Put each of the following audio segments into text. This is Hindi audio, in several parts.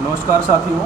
नमस्कार साथियों,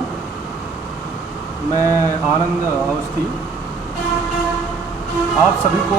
मैं आनंद अवस्थी आप सभी को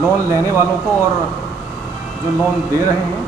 लोन लेने वालों को और जो लोन दे रहे हैं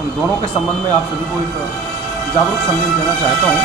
उन दोनों के संबंध में आप सभी को एक जागरूक संदेश देना चाहता हूँ।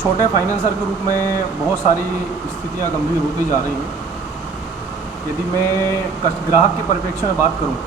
छोटे फाइनेंसर के रूप में बहुत सारी स्थितियाँ गंभीर होती जा रही हैं। यदि मैं ग्राहक के परिप्रेक्ष्य में बात करूँ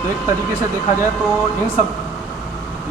तो एक तरीके से देखा जाए तो इन सब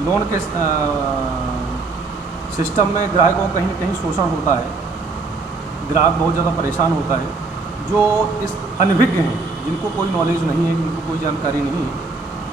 लोन के सिस्टम में ग्राहकों को कहीं न कहीं शोषण होता है। ग्राहक बहुत ज़्यादा परेशान होता है, जो इस अनभिज्ञ हैं, जिनको कोई नॉलेज नहीं है, जिनको कोई जानकारी नहीं है,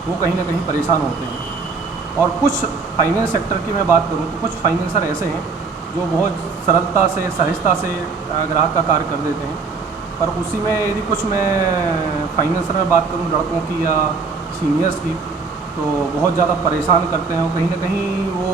वो कहीं ना कहीं परेशान होते हैं। और कुछ फाइनेंस सेक्टर की मैं बात करूँ तो कुछ फाइनेंसर ऐसे हैं जो बहुत सरलता से, सहजता से ग्राहक का कार्य कर देते हैं। पर उसी में यदि कुछ मैं फाइनेंसर में बात करूँ लड़कों की या सीनियर्स की, तो बहुत ज़्यादा परेशान करते हैं और कहीं ना कहीं वो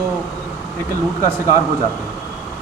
एक लूट का शिकार हो जाते हैं।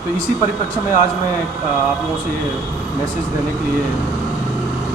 तो इसी परिप्रेक्ष्य में आज मैं आप लोगों से मैसेज देने के लिए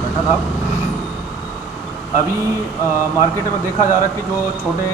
बैठा था। अभी मार्केट में देखा जा रहा है कि जो छोटे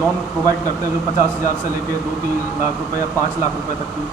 लोन प्रोवाइड करते हैं, जो 50,000 से लेके 2-3 लाख रुपए या 5 लाख रुपए तक की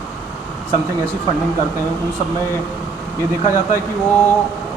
समथिंग ऐसी फंडिंग करते हैं, उन सब में ये देखा जाता है कि वो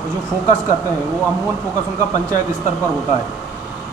जो फोकस करते हैं वो अमूमन फोकस उनका पंचायत स्तर पर होता है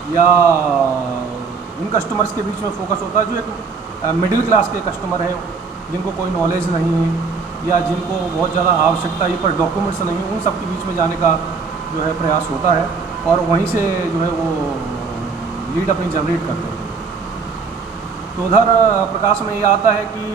या उन कस्टमर्स के बीच में फोकस होता है जो एक मिडिल क्लास के कस्टमर हैं, जिनको कोई नॉलेज नहीं है या जिनको बहुत ज़्यादा आवश्यकता है पर डॉक्यूमेंट्स नहीं है, उन सब के बीच में जाने का जो है प्रयास होता है और वहीं से जो है वो लीड अपनी जनरेट करते हैं। तो उधर प्रकाश में ये आता है कि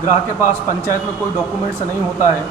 ग्राहक के पास पंचायत में कोई डॉक्यूमेंट्स नहीं होता है,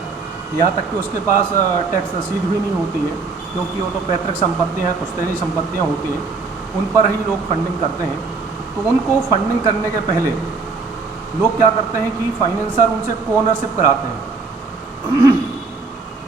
यहाँ तक कि उसके पास टैक्स रसीद भी नहीं होती है, क्योंकि वो तो पैतृक संपत्तियाँ, पुश्तैनी संपत्तियाँ होती हैं, उन पर ही लोग फंडिंग करते हैं। तो उनको फंडिंग करने के पहले लोग क्या करते हैं कि फाइनेंसर उनसे कोओनरशिप कराते हैं।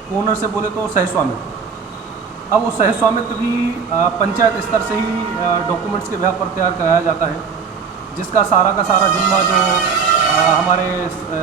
कोओनरशिप बोले तो सहस्वामित्व। अब वो सहस्वामित्व भी पंचायत स्तर से ही डॉक्यूमेंट्स के बेस पर तैयार कराया जाता है, जिसका सारा का सारा जिम्मा जो हमारे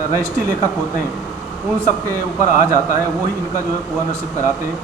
रजिस्ट्री लेखक होते हैं उन सब के ऊपर आ जाता है। वो ही इनका जो है कोओनरशिप कराते हैं,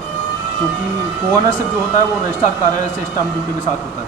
क्योंकि कोओनरशिप जो होता है वो रजिस्ट्रार कार्यालय से स्टाम्प ड्यूटी के साथ होता है।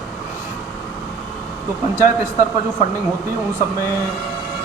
तो पंचायत स्तर पर जो फंडिंग होती है उन सब में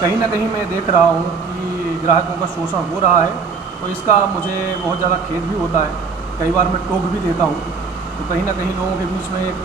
कहीं ना कहीं मैं देख रहा हूँ कि ग्राहकों का शोषण हो रहा है। तो इसका मुझे बहुत ज़्यादा खेद भी होता है, कई बार मैं टोक भी देता हूँ। तो कहीं ना कहीं लोगों के बीच में एक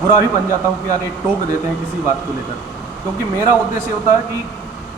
बुरा भी बन जाता हूँ कि यार एक टोक देते हैं किसी बात को लेकर, क्योंकि मेरा उद्देश्य होता है कि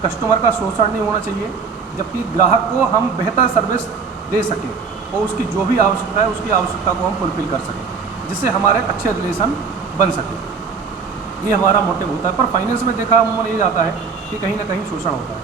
कस्टमर का शोषण नहीं होना चाहिए, जबकि ग्राहक को हम बेहतर सर्विस दे सकें और उसकी जो भी आवश्यकता है उसकी आवश्यकता को हम फुलफिल कर सकें, जिससे हमारे अच्छे रिलेशन बन सके। ये हमारा मोटिव होता है। पर फाइनेंस में देखा अमूमन ये जाता है कि कहीं ना कहीं शोषण होता है।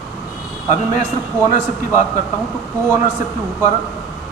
अभी मैं सिर्फ कोओनरशिप की बात करता हूँ, तो कोओनरशिप के ऊपर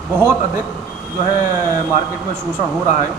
बहुत अधिक जो है मार्केट में शोषण हो रहा है।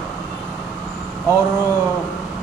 और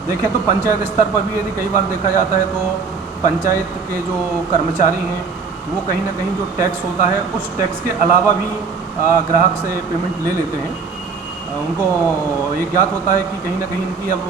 देखें तो पंचायत स्तर पर भी यदि कई बार देखा जाता है तो पंचायत के जो कर्मचारी हैं वो कहीं ना कहीं जो टैक्स होता है उस टैक्स के अलावा भी ग्राहक से पेमेंट ले लेते हैं। उनको ये ज्ञात होता है कि कहीं ना कहीं इनकी अब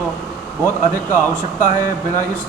बहुत अधिक आवश्यकता है, बिना इस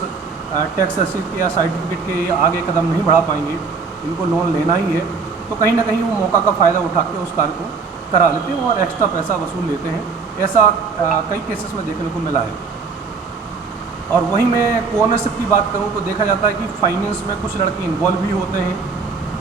टैक्स रसीद के या सर्टिफिकेट के आगे कदम नहीं बढ़ा पाएंगे, इनको लोन लेना ही है। तो कहीं ना कहीं वो मौका का फ़ायदा उठा के उस कार्य को करा लेते हैं और एक्स्ट्रा पैसा वसूल लेते हैं। ऐसा कई केसेस में देखने को मिला है। और वहीं मैं कोओनरशिप की बात करूं तो देखा जाता है कि फाइनेंस में कुछ लड़के इन्वॉल्व भी होते हैं,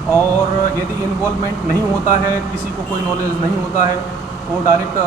और यदि इन्वॉल्वमेंट नहीं होता है, किसी को कोई नॉलेज नहीं होता है, वो डायरेक्ट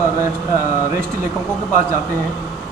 रजिस्ट्री लेखकों के पास जाते हैं,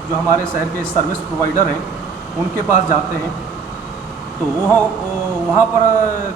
जो हमारे शहर के सर्विस प्रोवाइडर हैं उनके पास जाते हैं। तो वहाँ पर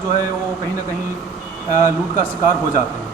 जो है वो कहीं ना कहीं लूट का शिकार हो जाते हैं,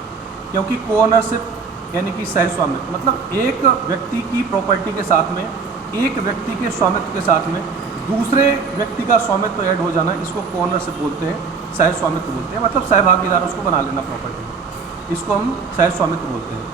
क्योंकि कोओनरशिप यानी कि सहस्वामित्व मतलब एक व्यक्ति की प्रॉपर्टी के साथ में, एक व्यक्ति के स्वामित्व के साथ में दूसरे व्यक्ति का स्वामित्व ऐड हो जाना, इसको कोओनरशिप बोलते हैं, सहस्वामित्व बोलते हैं। मतलब सहभागीदार उसको बना लेना प्रॉपर्टी, इसको हम सहस्वामित्व बोलते हैं।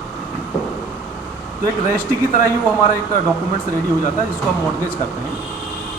तो एक रजिस्ट्री की तरह ही वो हमारा एक डॉक्यूमेंट्स रेडी हो जाता है, जिसको हम मॉर्गेज करते हैं।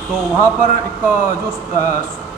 तो वहाँ पर एक जो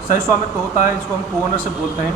सहस्वामित्व होता है, इसको हम कोओनरशिप बोलते हैं।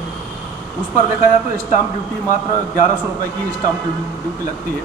उस पर देखा जाए तो स्टाम्प ड्यूटी मात्र 1100 रुपये की स्टाम्प ड्यूटी लगती है,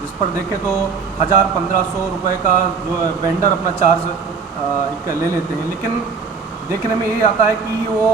जिस पर देखें तो 1000-1500 रुपये का जो वेंडर अपना चार्ज ले लेते हैं। लेकिन देखने में ये आता है कि वो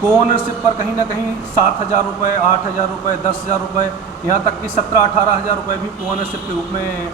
कोओनरशिप पर कहीं ना कहीं 7,000 रुपये, 8,000 रुपये, 10,000 रुपये, यहाँ तक कि 17-18 हज़ार रुपये भी कोओनरशिप के रूप में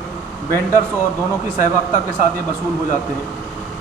वेंडर्स और दोनों की सहभागिता के साथ ये वसूल हो जाते हैं।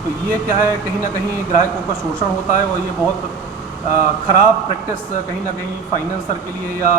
तो ये क्या है, कहीं ना कहीं ग्राहकों का शोषण होता है और ये बहुत ख़राब प्रैक्टिस कहीं ना कहीं फाइनेंसर के लिए या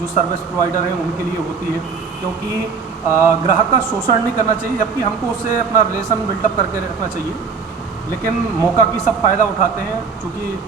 जो सर्विस प्रोवाइडर हैं उनके लिए होती है, क्योंकि ग्राहक का शोषण नहीं करना चाहिए, जबकि हमको उससे अपना रिलेशन बिल्डअप करके रखना चाहिए। लेकिन मौका की सब फ़ायदा उठाते हैं, चूँकि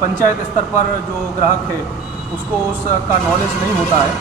पंचायत स्तर पर जो ग्राहक है उसको उसका नॉलेज नहीं होता है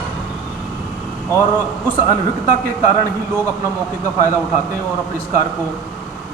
और उस अनभिज्ञता के कारण ही लोग अपना मौके का फ़ायदा उठाते हैं और अपने इस कार्य को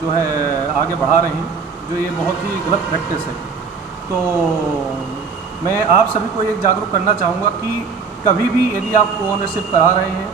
जो है आगे बढ़ा रहे हैं, जो ये बहुत ही गलत प्रैक्टिस है। तो मैं आप सभी को एक जागरूक करना चाहूँगा कि कभी भी यदि आप ओनरशिप करा रहे हैं,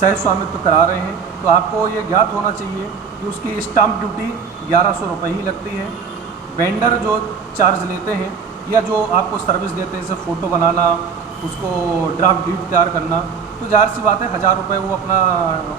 सह स्वामित्व करा रहे हैं, तो आपको ये ज्ञात होना चाहिए कि उसकी स्टाम्प ड्यूटी 1100 रुपये ही लगती है। वेंडर जो चार्ज लेते हैं या जो आपको सर्विस देते हैं, जैसे फ़ोटो बनाना, उसको ड्राफ्ट डीड तैयार करना, तो जाहिर सी बात है 1000 रुपये वो अपना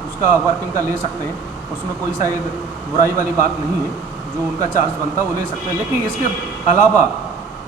उसका वर्किंग का ले सकते हैं, उसमें कोई शायद बुराई वाली बात नहीं है, जो उनका चार्ज बनता है वो ले सकते हैं। लेकिन इसके अलावा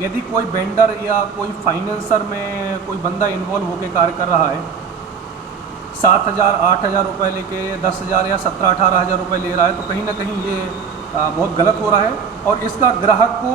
यदि कोई वेंडर या कोई फाइनेंसर में कोई बंदा इन्वॉल्व होकर कार्य कर रहा है, 7000 8000 रुपये लेके 10,000 या 17-18 हज़ार रुपये ले रहा है, तो कहीं ना कहीं ये बहुत गलत हो रहा है और इसका ग्राहक को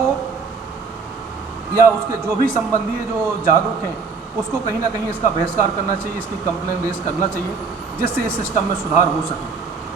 या उसके जो भी संबंधी जो जागरूक हैं उसको कहीं ना कहीं इसका बहिष्कार करना चाहिए, इसकी कंप्लेन रेज करना चाहिए, जिससे इस सिस्टम में सुधार हो सके।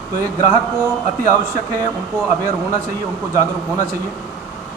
तो एक ग्राहक को अति आवश्यक है, उनको अवेयर होना चाहिए, उनको जागरूक होना चाहिए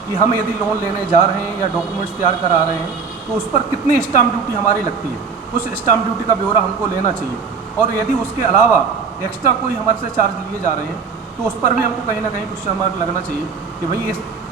कि हम यदि लोन लेने जा रहे हैं या डॉक्यूमेंट्स तैयार करा रहे हैं तो उस पर कितनी स्टाम्प ड्यूटी हमारी लगती है, उस स्टाम्प ड्यूटी का ब्यौरा हमको लेना चाहिए। और यदि उसके अलावा एक्स्ट्रा कोई हमारे से चार्ज लिए जा रहे हैं तो उस पर भी हमको कहीं ना कहीं कुछ मार्क लगना चाहिए कि भाई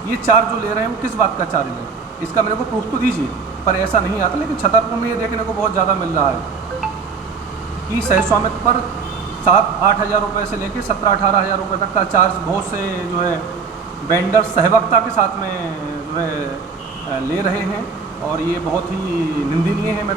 ये चार्ज जो ले रहे हैं वो किस बात का चार्ज है, इसका मेरे को प्रूफ तो दीजिए। पर ऐसा नहीं आता। लेकिन छतरपुर में ये देखने को बहुत ज़्यादा मिल रहा है कि सह स्वामित्व पर 7-8 हज़ार रुपये से लेकर 17-18 हज़ार रुपये तक का चार्ज बहुत से जो है वेंडर सहभागिता के साथ में जो है ले रहे हैं और ये बहुत ही निंदनीय है। मैं